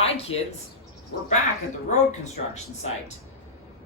Hi kids, we're back at the road construction site.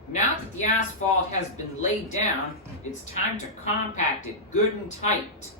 Now that the asphalt has been laid down, it's time to compact it good and tight.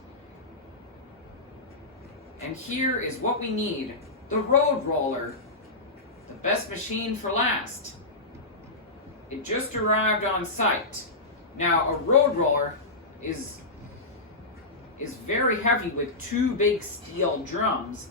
And here is what we need: the road roller, the best machine for last. It just arrived on site. Now a road roller is very heavy with two big steel drums.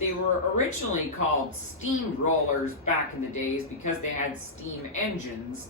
They were originally called steam rollers back in the days because they had steam engines.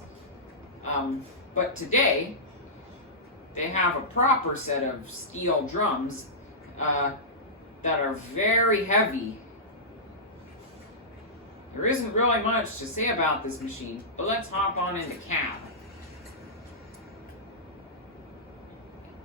But today, they have a proper set of steel drums that are very heavy. There isn't really much to say about this machine, but let's hop on in the cab.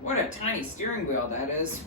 What a tiny steering wheel that is.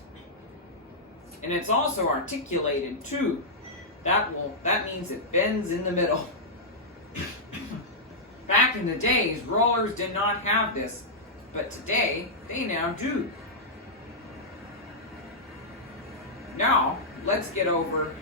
And it's also articulated too. That means it bends in the middle. Back in the days, rollers did not have this, but today they now do. Now, let's get over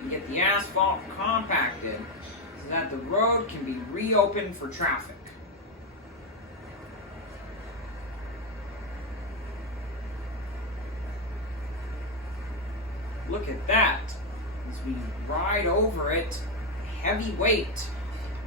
and get the asphalt compacted so that the road can be reopened for traffic. Look at that. As we ride over it, heavy weight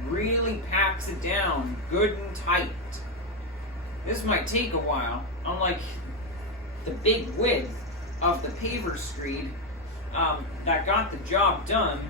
really packs it down good and tight. This might take a while, unlike the big width of the paver screed that got the job done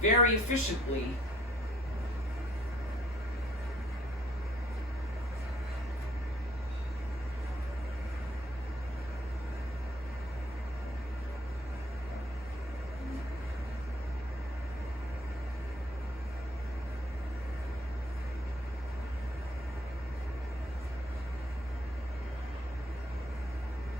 very efficiently.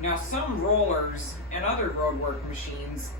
Now, some rollers and other roadwork machines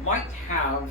might have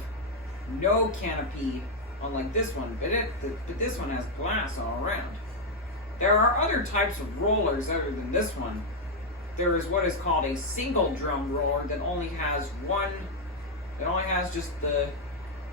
no canopy, unlike this one, but this one has glass all around. There are other types of rollers other than this one. There is what is called a single drum roller that only has just the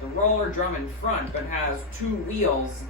roller drum in front, but has two wheels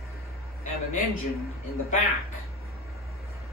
and an engine in the back.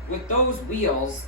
With those wheels,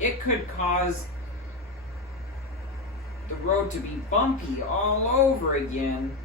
it could cause the road to be bumpy all over again,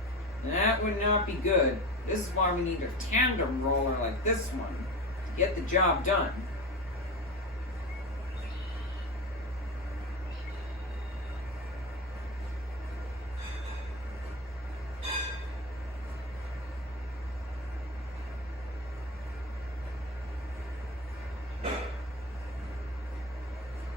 and that would not be good. This is why we need a tandem roller like this one to get the job done.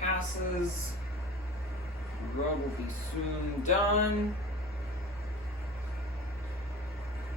Passes. The road will be soon done.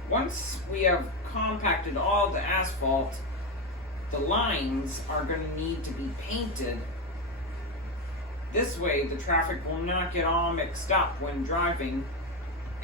Once we have compacted all the asphalt, the lines are going to need to be painted. This way the traffic will not get all mixed up when driving,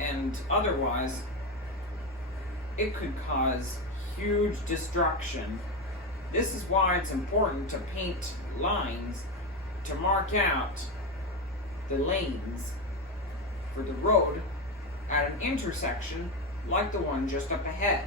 and otherwise it could cause huge destruction. This is why it's important to paint lines to mark out the lanes for the road at an intersection like the one just up ahead.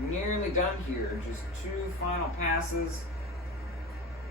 We're nearly done here. Just 2 final passes.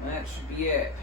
That should be it.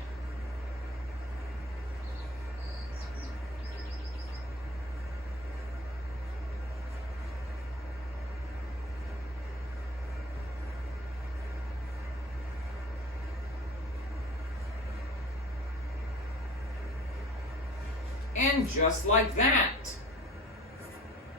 And just like that,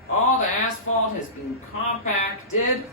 all the asphalt has been compacted.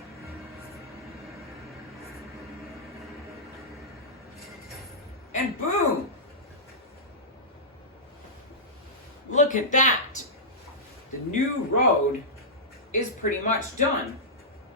And boom! Look at that! The new road is pretty much done.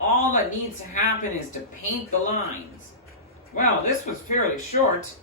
All that needs to happen is to paint the lines. Well, this was fairly short,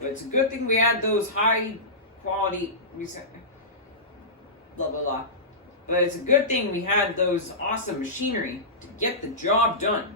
but it's a good thing we had those high quality, blah blah blah. But it's a good thing we had those awesome machinery to get the job done.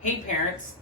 Hey parents,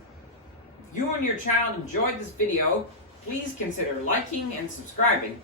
if you and your child enjoyed this video, please consider liking and subscribing.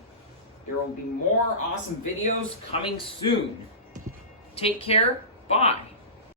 There will be more awesome videos coming soon. Take care, bye.